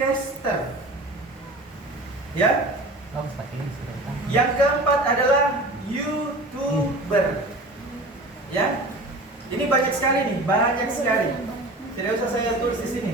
podcaster. Ya. Yang keempat adalah YouTuber. Ya. Ini banyak sekali nih, banyak sekali. Tidak usah saya tulis di sini.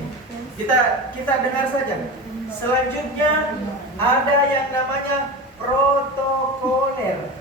Kita dengar saja. Selanjutnya ada yang namanya protokoler.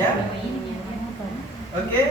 Ya. Oke.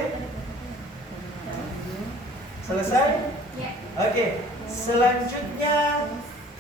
Selesai? Oke. Selanjutnya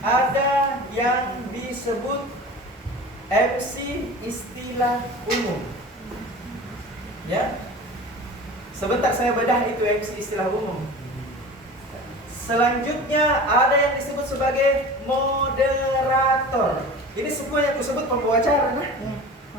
ada yang disebut MC istilah umum. Ya. Sebentar saya bedah itu MC istilah umum. Selanjutnya ada yang disebut sebagai moderator. Ini semua yang disebut pembawa acara, nah.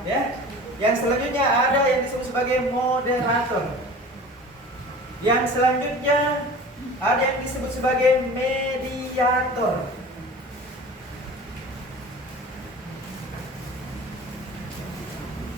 Ya. Yang selanjutnya ada yang disebut sebagai moderator. Yang selanjutnya ada yang disebut sebagai mediator.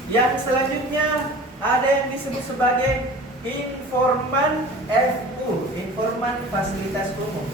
Yang selanjutnya ada yang disebut sebagai informan FU, informan fasilitas umum.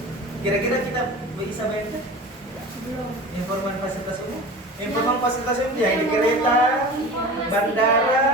Kira-kira kita bisa bayangkan? Informan fasilitas umum? Informan fasilitas umum yang di kereta, bandara.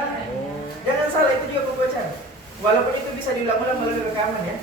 Jangan salah, itu juga pembawa acara. Walaupun itu bisa diulang-ulang melalui rekaman ya.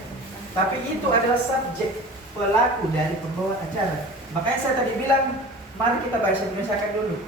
Tapi itu adalah subjek pelaku dari pembawa acara. Makanya saya tadi bilang, mari kita bahasa Indonesia dulu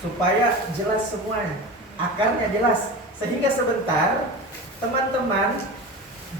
supaya jelas semuanya. Akarnya jelas. Sehingga sebentar teman-teman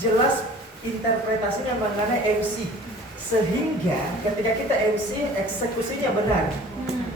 jelas interpretasinya mengenai MC. Sehingga ketika kita MC, eksekusinya benar.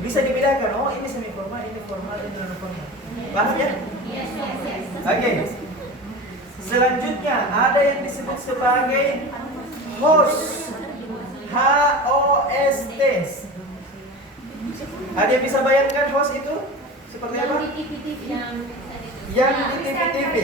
Bisa dibedakan, oh ini semi formal, ini formal, ini non formal. Paham ya? Oke. Selanjutnya ada yang disebut sebagai host. HOST. Ada yang bisa bayangkan host itu seperti apa? Yang di TV.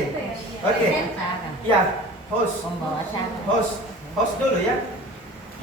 Oke. Ya, host. Host dulu ya.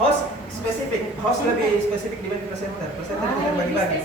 Host spesifik. Host lebih spesifik dibanding presenter. Presenter itu bagi-bagi.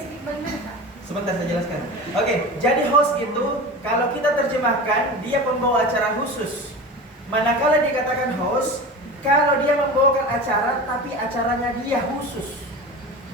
Sebentar saya jelaskan. Oke, jadi host itu kalau kita terjemahkan dia pembawa acara khusus. Manakala dikatakan host, kalau dia membawakan acara tapi acaranya dia khusus.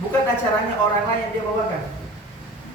Bukan acaranya orang lain yang dia bawakan.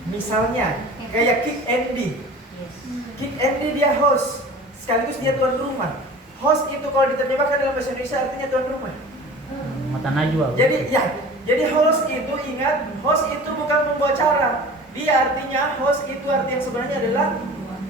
Misalnya kayak Kick Andy. Kick Andy dia host, sekaligus dia tuan rumah. Host itu kalau diterjemahkan dalam bahasa Indonesia artinya tuan rumah. Mata najwa. Jadi host itu ingat, host itu bukan membawa acara. Dia artinya host itu arti yang sebenarnya adalah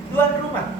tuan rumah.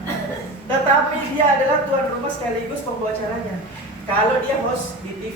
Tetapi dia adalah tuan rumah sekaligus pembawa acaranya. Kalau dia host di TV,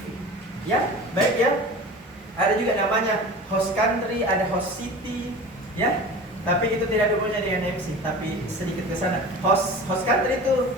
ya baik ya. Ada juga namanya host country, ada host city, ya. Tapi itu tidak ada hubungannya dengan MC, tapi sedikit ke sana. Host country itu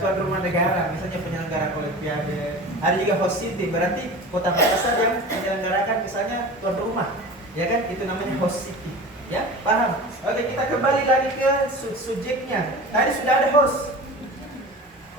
tuan rumah negara, misalnya penyelenggara olimpiade. Ada juga host city, berarti kota Makassar yang menyelenggarakan misalnya tuan rumah, ya kan? Itu namanya host city, ya? Paham? Oke, kita kembali lagi ke subjeknya. Tadi sudah ada host.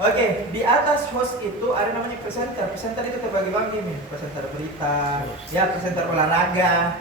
Oke, di atas host itu ada namanya presenter. Presenter itu terbagi-bagi nih, presenter berita, ya, presenter olahraga,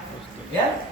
ya.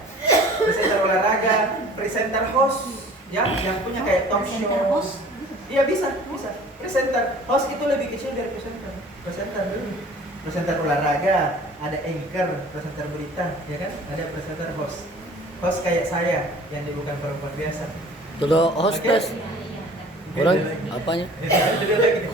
Presenter olahraga, presenter host, ya, yang punya kayak talk show. Iya bisa. Presenter host itu lebih kecil dari presenter. Presenter olahraga, ada anchor, presenter berita, ya kan? Ada presenter host. Host kayak saya yang bukan perempuan biasa. Tuh hostess. Okay. Orang apanya?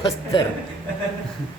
Hoster.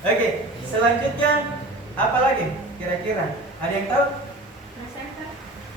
Oke, selanjutnya apa lagi? Kira-kira ada yang tahu?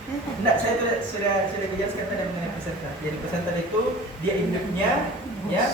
Enggak, saya sudah jelaskan tadi mengenai presenter. Jadi presenter itu dia induknya, ya.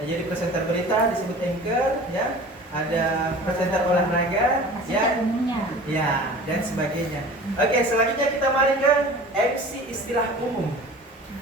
Jadi presenter berita disebut anchor, ya. Ada presenter olahraga, ya, dan sebagainya. Oke, selanjutnya kita mari ke MC istilah umum.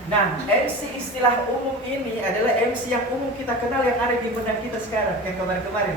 Nah, MC istilah umum ini adalah MC yang umum kita kenal yang ada di benak kita sekarang, yang kemarin-kemarin.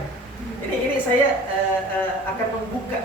Ini saya akan membuka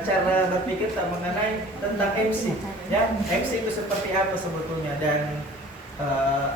cara berpikir mengenai tentang MC. Ya, MC itu seperti apa sebetulnya dan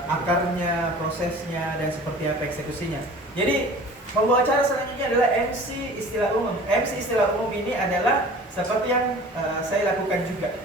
akarnya, prosesnya dan seperti apa eksekusinya. Jadi pembawa acara selanjutnya adalah MC istilah umum. MC istilah umum ini adalah seperti yang saya lakukan juga,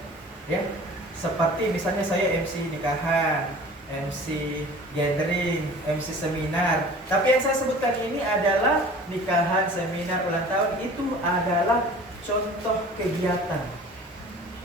ya. Seperti misalnya saya MC nikahan, MC gathering, MC seminar. Tapi yang saya sebutkan ini adalah nikahan, seminar, ulang tahun itu adalah contoh kegiatan,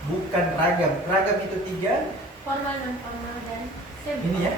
bukan ragam. Ragam itu 3. Formal, non formal dan semi. Ini ya?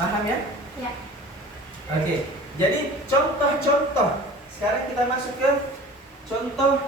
Paham ya? Ya. Oke, jadi contoh-contoh. Sekarang kita masuk ke contoh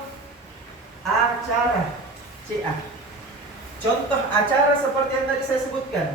acara, CA. Contoh acara seperti yang tadi saya sebutkan.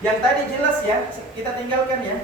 Yang tadi jelas ya, kita tinggalkan ya.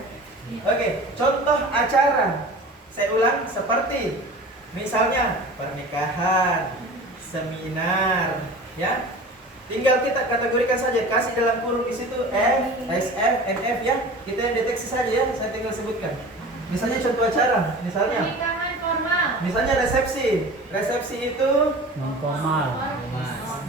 Oke, contoh acara. Saya ulang, seperti misalnya pernikahan, seminar, ya. Tinggal kita kategorikan saja, kasih dalam kurung di situ F, SF, NF ya. Kita yang deteksi saja ya, saya tinggal sebutkan. Misalnya contoh acara, misalnya Pernikahan formal. misalnya resepsi. Resepsi itu Non formal.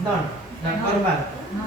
non formal.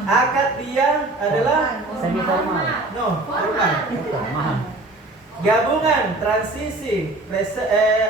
Akad dia adalah Semi formal. no formal. Formal. Gabungan, transisi,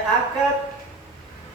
akad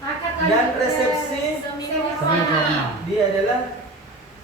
Akad dan resepsi semi Semi formal. formal. dia adalah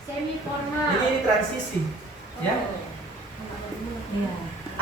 Semi formal. ini transisi, ya. Iya.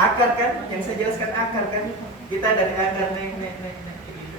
Akar kan, yang saya jelaskan akar kan. Kita dari akar naik gitu.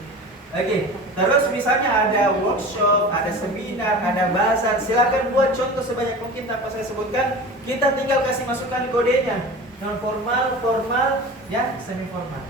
Oke, terus misalnya ada workshop, ada seminar, ada bazar. Silakan buat contoh sebanyak mungkin tanpa saya sebutkan. Kita tinggal kasih masukkan kodenya. Non formal, formal, ya, semi formal.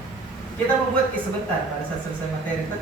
Kita membuat sebentar pada saat selesai materi itu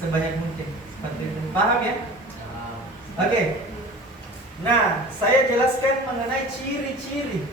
sebanyak mungkin. Seperti itu. Paham ya? Oke. Nah, saya jelaskan mengenai ciri-ciri.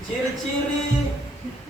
Ciri-ciri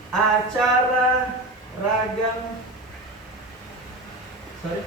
acara ragam. Sorry.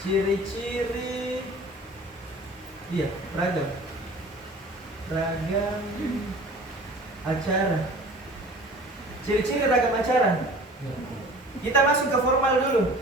Ciri-ciri ragam. Ragam acara. Ciri-ciri ragam acara. Kita masuk ke formal dulu.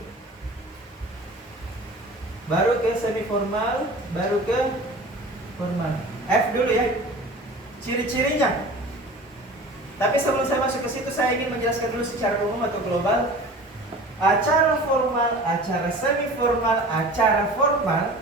Baru ke semi formal, baru ke formal. F dulu ya. Ciri-cirinya. Tapi sebelum saya masuk ke situ, saya ingin menjelaskan dulu secara umum atau global. Acara formal, acara semi formal, acara formal,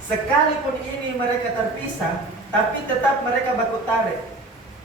sekalipun ini mereka terpisah, tapi tetap mereka baku tarik.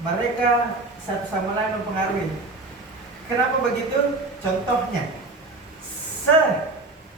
Mereka satu sama lain mempengaruhi. Kenapa begitu? Contohnya,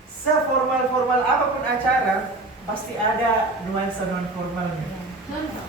seformal-formal apapun acara, pasti ada nuansa non formalnya. Contoh.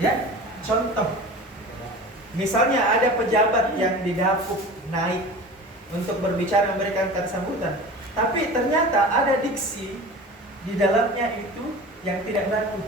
Ya, contoh. Misalnya ada pejabat yang didapuk naik untuk berbicara memberikan kata sambutan, tapi ternyata ada diksi di dalamnya itu yang tidak baku.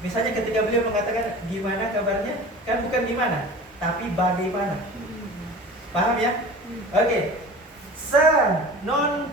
Misalnya ketika beliau mengatakan gimana kabarnya, kan bukan gimana, tapi bagaimana. Paham ya? Oke. Non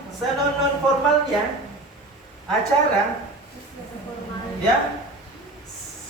formalnya acara, ya.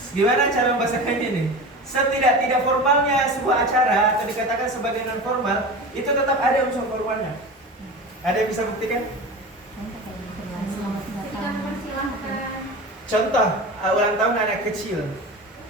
Gimana cara membahasakan ini? Setidak-tidak formalnya sebuah acara atau dikatakan sebagai non formal, itu tetap ada unsur formalnya. Ada yang bisa buktikan? Kita mempersilahkan. Contoh, ulang tahun anak kecil.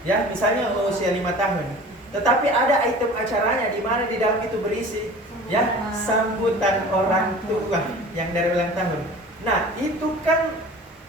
Ya, misalnya usia 5 tahun. Tetapi ada item acaranya di mana di dalam itu berisi ya sambutan orang tua yang dari ulang tahun. Nah, itu kan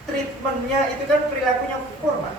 treatmentnya, itu kan perilakunya formal.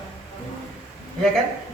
Ya kan?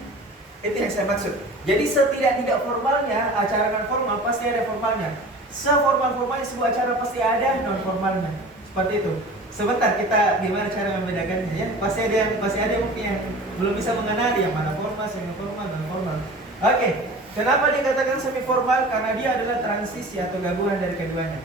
Itu yang saya maksud. Jadi setidak-tidak formalnya acara non formal pasti ada formalnya. Seformal-formalnya sebuah acara pasti ada non formalnya. Seperti itu. Sebentar, kita gimana cara membedakannya ya? Pasti ada mungkin yang belum bisa mengenali yang mana formal, semi formal, non formal. Oke, kenapa dikatakan semi formal? Karena dia adalah transisi atau gabungan dari keduanya.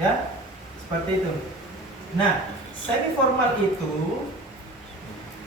Ya, seperti itu. Nah, semi formal itu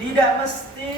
tidak mesti,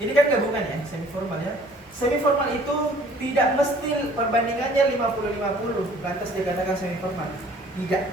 ini kan gabungan ya, semi formal ya. Semi formal itu tidak mesti perbandingannya 50-50, lantas dikatakan semi formal. Tidak.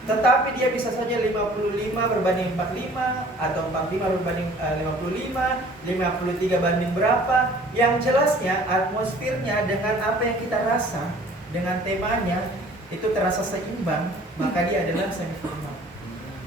Tetapi dia bisa saja 55 berbanding 45 atau 45 berbanding 55, 53 banding berapa. Yang jelasnya atmosfernya dengan apa yang kita rasa, dengan temanya itu terasa seimbang, maka dia adalah semi formal.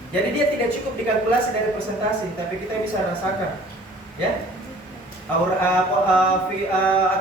Jadi dia tidak cukup dikalkulasi dari presentasi, tapi kita bisa rasakan, ya,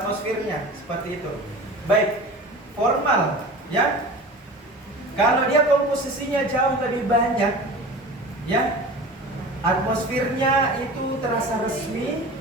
atmosfernya seperti itu. Baik, formal, ya. Kalau dia komposisinya jauh lebih banyak, ya, atmosfernya itu terasa resmi,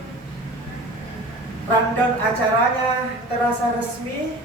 rundown acaranya terasa resmi,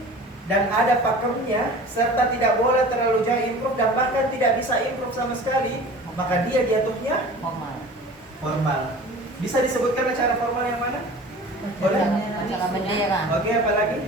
dan ada pakemnya, serta tidak boleh terlalu jauh improve dan bahkan tidak bisa improve sama sekali, maka dia jatuhnya formal. Bisa disebutkan acara formal yang mana? Boleh? Acara bendera. Oke, apa lagi?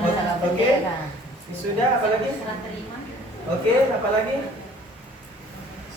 Acara Oke. bendera. Sudah, apa lagi? Oke, apa lagi?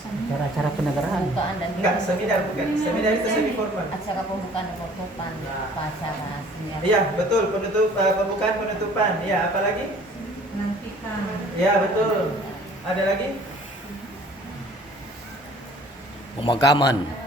Acara-acara penegaraan. Pembukaan dan Enggak, seminar bukan. Seminar itu semi formal. acara pembukaan dan penutupan upacara seminar. Iya, betul. Pembukaan penutupan. Iya, apa lagi? Pelantikan. Iya, betul. Ada lagi? Pemakaman. Iya.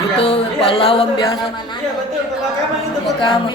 Itu Iya, pahlawan betul. biasa. Iya, betul. Pemakaman itu Pemakaman.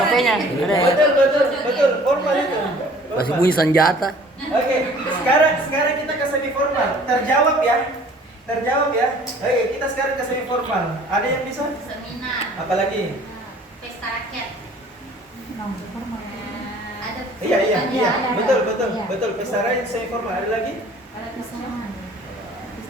SOP-nya. Betul. Formal itu. Masih Formal. bunyi senjata. Oke, sekarang kita ke semi formal. Terjawab ya. Oke, kita sekarang ke semi formal. Ada yang bisa? Seminar, Apalagi? pesta rakyat. Ada Iya. Ada. Betul. Pesta rakyat semi formal. Ada lagi? Ada kesamaan.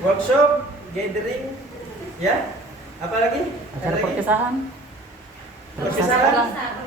Workshop, gathering, ya. Apa lagi? Ada Acara lagi? perpisahan.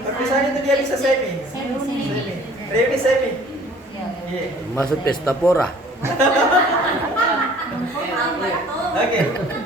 Perpisahan itu dia bisa semi. Reuni semi. Iya. Masuk pesta pora. Oke.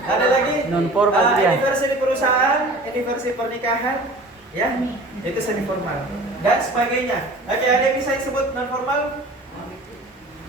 Ada lagi? Non formal dia. Anniversary perusahaan, anniversary pernikahan, ya. Itu semi formal dan sebagainya. Oke, ada yang bisa disebut non formal?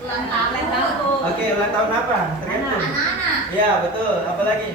ulang tahun. Oke, ulang tahun apa? Tergantung. Anak-anak. Ya, betul. Apa lagi?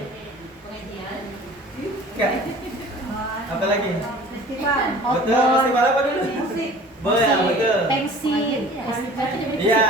Pengajian. Enggak. Apa lagi? Festival. Betul, festival apa dulu? Musik. Boleh, betul. Pensi. Iya.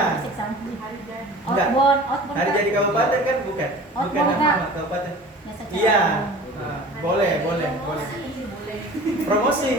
Enggak. Outbound. Hari jadi kabupaten kan bukan? Bukan nama kabupaten. Iya. Nah, boleh. Promosi.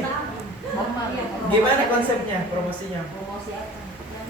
Gimana konsepnya promosinya?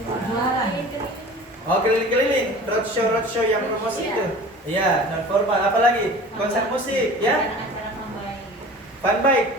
Jualan. Oh, keliling-keliling, roadshow yang promosi itu. Iya, non formal. Apa lagi? Konser musik, ya? Fun bike.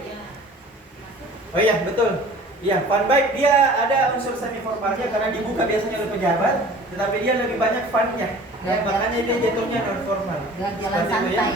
Oh iya, betul. Iya, fun bike dia ada unsur semi formalnya karena dibuka biasanya oleh pejabat, tetapi dia lebih banyak funnya. Dan makanya dia jatuhnya non formal. Jalan santai.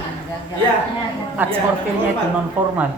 Iya. Atmosfernya itu non formal.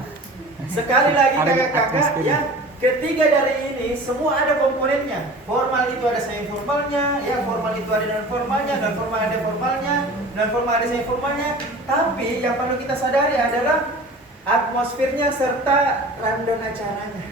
Sekali lagi Ada kakak-kakak, atmosfer. ya. Ketiga dari ini semua ada komponennya. Formal itu ada semi formalnya, ya formal itu ada non formalnya, non formal ada formalnya, non formal ada semi formalnya. Tapi yang perlu kita sadari adalah atmosfernya serta rundown acaranya.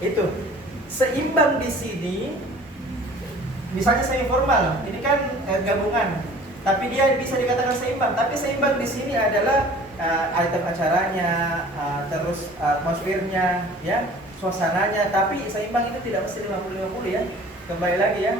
Itu seimbang di sini. Misalnya semi formal, ini kan gabungan, tapi dia bisa dikatakan seimbang. Tapi seimbang di sini adalah item acaranya, terus atmosfernya, ya. Suasananya, tapi seimbang itu tidak mesti 50-50 ya. Kembali lagi ya.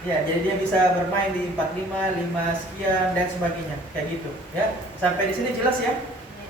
Ya, jadi dia bisa bermain di 45, 5 sekian dan sebagainya. Kayak gitu, ya. Sampai di sini jelas ya?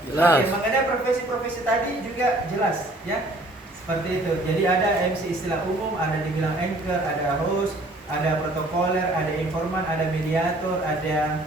Jelas. Oke, mengenai profesi-profesi tadi juga jelas, ya. Seperti itu. Jadi ada MC istilah umum, ada dibilang anchor, ada host, ada protokoler, ada informan, ada mediator, ada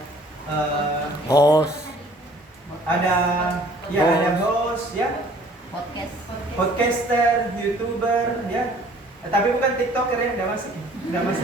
Host. ada ada host, ya. Podcaster, YouTuber, ya. Tapi bukan TikToker ya, udah masuk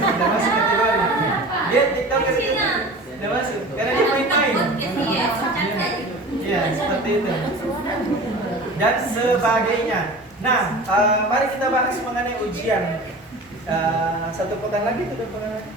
kategori. Dia TikToker udah masuk, karena dia main-main. Iya, seperti itu. Dan sebagainya. Nah, mari kita bahas mengenai ujian. Satu pekan lagi, tuh pekan lagi.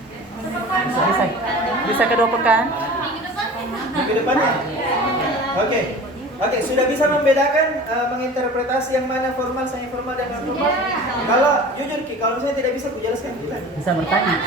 Bisa kedua pekan. Minggu depannya. Oke, sudah bisa membedakan menginterpretasi yang mana formal, semi formal dan non formal. Kalau jujur Ki, kalau misalnya tidak bisa, aku jelaskan kita. Bisa bertanya.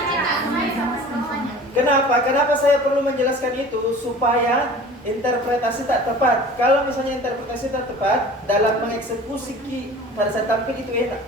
Kenapa saya perlu menjelaskan itu supaya interpretasi tak tepat. Kalau misalnya interpretasi tak tepat dalam mengeksekusi Ki pada saat tampil itu enak.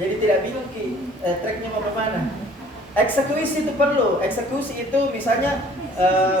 Jadi tidak bingung Ki, tracknya mau kemana. Eksekusi itu perlu. Eksekusi itu misalnya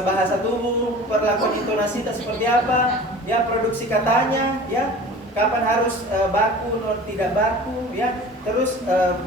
bahasa tubuh, perlakuan intonasi tak seperti apa, ya produksi katanya, ya kapan harus baku non tidak baku, ya terus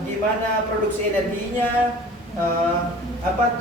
gimana produksi energinya,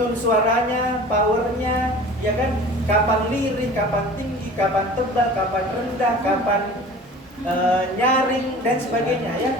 tone suaranya, powernya, ya kan, kapan lirik, kapan tinggi, kapan tebal, kapan rendah, kapan nyaring dan sebagainya, ya.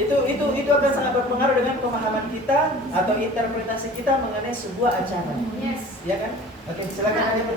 Itu akan sangat berpengaruh dengan pemahaman kita atau interpretasi kita mengenai sebuah acara. Yes. Ya kan? Oke, silakan aja.